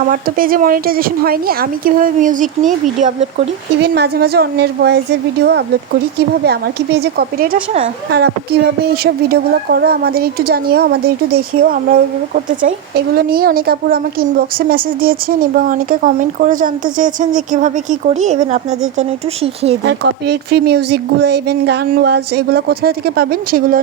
আমার তো পেজে মনিটাইজেশন হয়নি, আমি কিভাবে মিউজিক নিয়ে ভিডিও আপলোড করি, ইভেন মাঝে মাঝে অন্যের ভয়েসের ভিডিও আপলোড করি, কিভাবে আমার কি পেজে কপিরাইট আসে না? আর আপু কীভাবে এইসব ভিডিওগুলো করো আমাদের একটু জানিও, আমাদের একটু দেখিও, আমরা ওইভাবে করতে চাই। এগুলো নিয়ে অনেক আপুর আমাকে ইনবক্সে মেসেজ দিয়েছেন এবং অনেকে কমেন্ট করে জানতে চেয়েছেন যে কীভাবে কী করি, ইভেন আপনাদের জন্য একটু শিখিয়ে দিই। আর কপিরাইট ফ্রি মিউজিকগুলো, ইভেন গান ওয়াজ এগুলো কোথায় থেকে পাবেন সেগুলো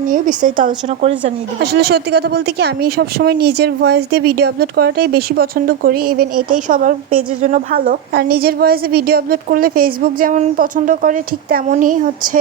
নিয়েও বিস্তারিত আলোচনা করে জানিয়ে দিই। আসলে সত্যি কথা বলতে কি, আমি সবসময় নিজের ভয়েস দিয়ে ভিডিও আপলোড করাটাই বেশি পছন্দ করি, ইভেন এটাই সবার পেজের জন্য ভালো। আর নিজের ভয়েসে ভিডিও আপলোড করলে ফেসবুক যেমন পছন্দ করে ঠিক তেমনই হচ্ছে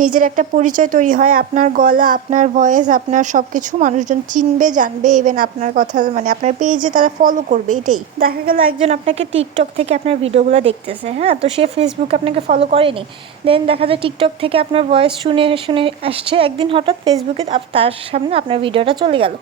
নিজের একটা পরিচয় তৈরি হয়। আপনার গলা, আপনার ভয়েস, আপনার সব কিছু মানুষজন চিনবে, জানবে, ইভেন আপনার কথা মানে আপনার পেজে তারা ফলো করবে। এটাই দেখা গেল একজন আপনাকে টিকটক থেকে আপনার ভিডিওগুলো দেখতেছে, হ্যাঁ, তো সে ফেসবুকে আপনাকে ফলো করেনি, দেন দেখা যায় টিকটক থেকে আপনার ভয়েস শুনে শুনে আসছে, একদিন হঠাৎ ফেসবুকে তার সামনে আপনার ভিডিওটা চলে গেল,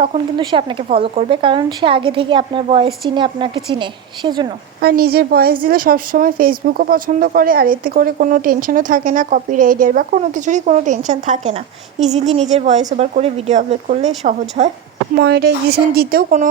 তখন কিন্তু সে আপনাকে ফলো করবে, কারণ সে আগে থেকে আপনার ভয়েস চিনে, আপনাকে চিনে, সেজন্য। আর নিজের ভয়েস দিলে সবসময় ফেসবুকও পছন্দ করে, আর এতে করে কোনো টেনশনও থাকে না কপিরাইটের বা কোনো কিছুরই কোনো টেনশন থাকে না। ইজিলি নিজের ভয়েস ওভার করে ভিডিও আপলোড করলে সহজ হয়। মনিটাইজেশন দিতেও কোনো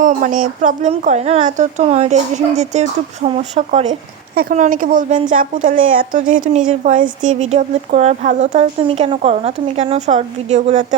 প্রবলেম করে না, তো মনিটাইজেশন দিতেও একটু সমস্যা করে। এখন অনেকে বলবেন যে আপু তাহলে এত যেহেতু নিজের ভয়েস দিয়ে ভিডিও আপলোড করার ভালো, তাহলে তুমি কেন করো না, তুমি কেন শর্ট ভিডিওগুলোতে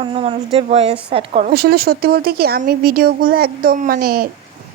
অন্য মানুষদের ভয়েস অ্যাড করো? আসলে সত্যি বলতে কি, আমি ভিডিওগুলো একদম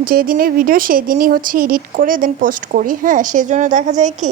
যেদিনের ভিডিও সেই দিনই হচ্ছে এডিট করে দেন পোস্ট করি, হ্যাঁ, সেজন্য দেখা যায় কি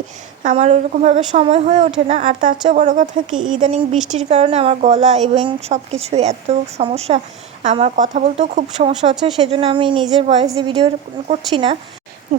আমার ওরকমভাবে সময় হয়ে ওঠে না। আর তার চেয়েও বড়ো কথা কি, ইদানিং বৃষ্টির কারণে আমার গলা এবং সব কিছু এত সমস্যা, আমার কথা বলতেও খুব সমস্যা হচ্ছে, সেজন্য আমি নিজের ভয়েস দিয়ে ভিডিও করছি না।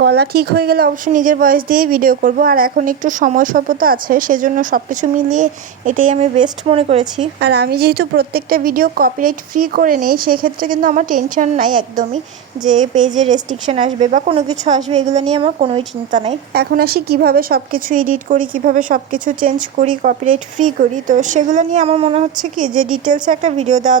গলা ঠিক হয়ে গেলে অবশ্যই নিজের ভয়েস দিয়েই ভিডিও করব। আর এখন একটু সময় স্বল্পতা আছে, সেজন্য সব কিছু মিলিয়ে এটাই আমি বেস্ট মনে করেছি। আর আমি যেহেতু প্রত্যেকটা ভিডিও কপিরাইট ফ্রি করে নেই, সেক্ষেত্রে কিন্তু আমার টেনশন নাই একদমই যে পেজে রেস্ট্রিকশন আসবে বা কোনো কিছু আসবে, এগুলো নিয়ে আমার কোনোই চিন্তা নেই। এখন আসি কিভাবে সব কিছু এডিট করি, কিভাবে সব কিছু চেঞ্জ করি, কপিরাইট ফ্রি করি, তো সেগুলো নিয়ে আমার মনে হচ্ছে কি যে ডিটেলসে একটা ভিডিও দেওয়া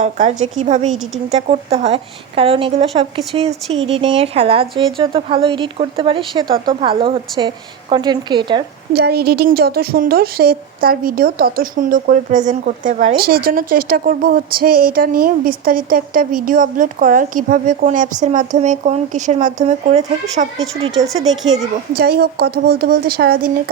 দরকার, যে কিভাবে এডিটিংটা করতে হয়, কারণ এগুলো সব কিছুই হচ্ছে এডিটিংয়ের খেলা। যে যত ভালো এডিট করতে পারে সে তত ভালো হচ্ছে কন্টেন্ট ক্রিয়েটার। যার এডিটিং যত সুন্দর সে তার ভিডিও তত সুন্দর করে প্রেজেন্ট করতে পারে। সেই জন্য চেষ্টা করব হচ্ছে এটা নিয়ে বিস্তারিত একটা ভিডিও আপলোড করার, কিভাবে কোন অ্যাপসের মাধ্যমে কোন কিসের মাধ্যমে করে থাকি সব কিছু ডিটেলসে দেখিয়ে দিব। যাই হোক, কথা বলতে বলতে সারাদিনের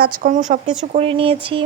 কাজকর্ম সব কিছু করে নিয়েছি।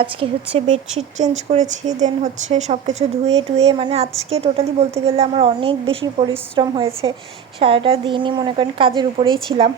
আজকে হচ্ছে বেডশিট চেঞ্জ করেছি, দেন হচ্ছে সব কিছু ধুয়ে টুয়ে, আজকে টোটালি বলতে গেলে আমার অনেক বেশি পরিশ্রম হয়েছে। সারাটা দিনই মনে করেন কাজের উপরেই ছিলাম।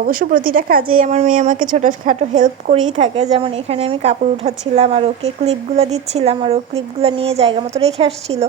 অবশ্য প্রতিটা কাজেই আমার মেয়ে আমাকে ছোটোখাটো হেল্প করেই থাকে, যেমন এখানে আমি কাপড় উঠাচ্ছিলাম আর ওকে ক্লিপগুলো দিচ্ছিলাম, আর ও ক্লিপগুলো নিয়ে জায়গা মতো রেখে আসছিল।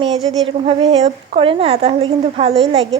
মেয়ে যদি এরকমভাবে হেল্প করে না, তাহলে কিন্তু ভালোই লাগে।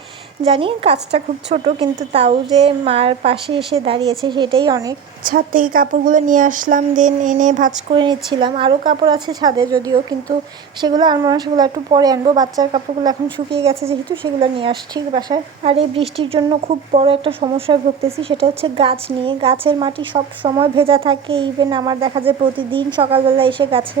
জানি কাজটা খুব ছোট, কিন্তু তাও যে মার পাশে এসে দাঁড়িয়েছে সেটাই অনেক। ছাদ থেকে কাপড়গুলো নিয়ে আসলাম, দেন এনে ভাঁজ করে নিচ্ছিলাম। আরও কাপড় আছে ছাদে যদিও, কিন্তু সেগুলো সেগুলো একটু পরে আনবো। বাচ্চার কাপড়গুলো এখন শুকিয়ে গেছে যেহেতু, সেগুলো নিয়ে আসছি বাসায়। আর এই বৃষ্টির জন্য খুব বড় একটা সমস্যায় ভুগতেছি, সেটা হচ্ছে গাছ নিয়ে। গাছের মাটি সব সময় ভেজা থাকে, ইভেন আমার দেখা যায় প্রতিদিন সকালবেলা এসে গাছে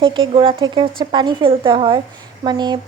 থেকে গোড়া থেকে হচ্ছে পানি ফেলতে হয়।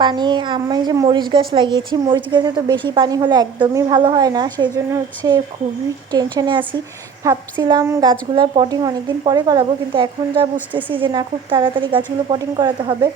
পানি, আমি যে মরিচ গাছ লাগিয়েছি, মরিচ গাছে তো বেশি পানি হলে একদমই ভালো হয় না, সেই জন্য হচ্ছে খুবই টেনশনে আছি। ভাবছিলাম গাছগুলোর পটিং অনেকদিন পরে করাবো, কিন্তু এখন যা বুঝতেছি যে না, খুব তাড়াতাড়ি গাছগুলো পটিং করাতে হবে,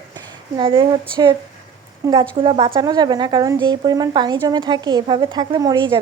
নাহলে হচ্ছে গাছগুলো বাঁচানো যাবে না, কারণ যেই পরিমাণ পানি জমে থাকে এভাবে থাকলে মরেই যাবে।